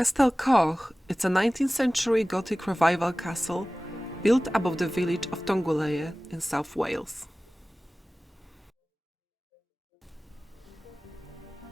Castell Coch is a 19th century Gothic revival castle built above the village of Tonguleye in South Wales.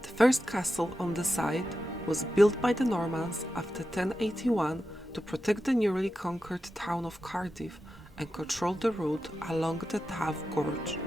The first castle on the site was built by the Normans after 1081 to protect the newly conquered town of Cardiff and control the route along the Taff Gorge.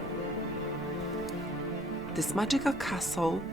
This magical castle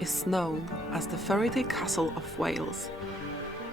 is known as the Fairytale Castle of Wales,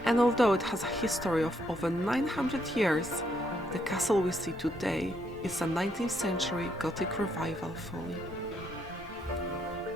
and although it has a history of over 900 years, the castle we see today is a 19th century Gothic revival folly.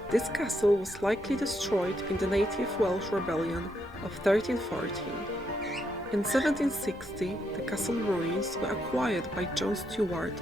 This castle was likely destroyed in the Native Welsh Rebellion of 1314. In 1760, the castle ruins were acquired by John Stewart,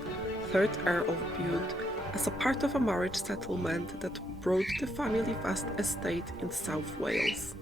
3rd Earl of Bute, as a part of a marriage settlement that brought the family vast estate in South Wales.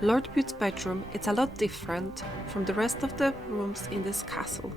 Lord Bute's bedroom is a lot different from the rest of the rooms in this castle.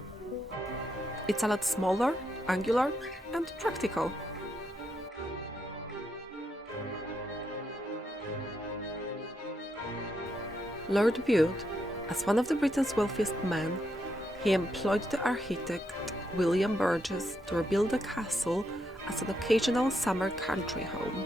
It's a lot smaller, angular, and practical. Lord Bute, as one of the Britain's wealthiest men, he employed the architect William Burgess to rebuild the castle as an occasional summer country home.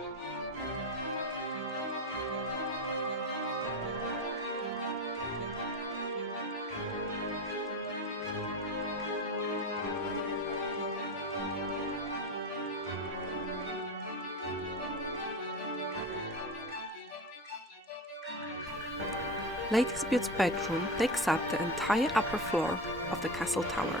Lady Bute's bedroom takes up the entire upper floor of the castle tower.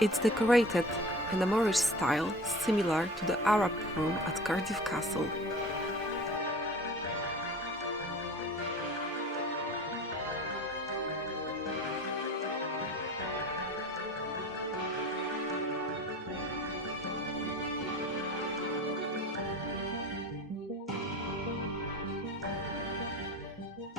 It's decorated in a Moorish style similar to the Arab room at Cardiff Castle.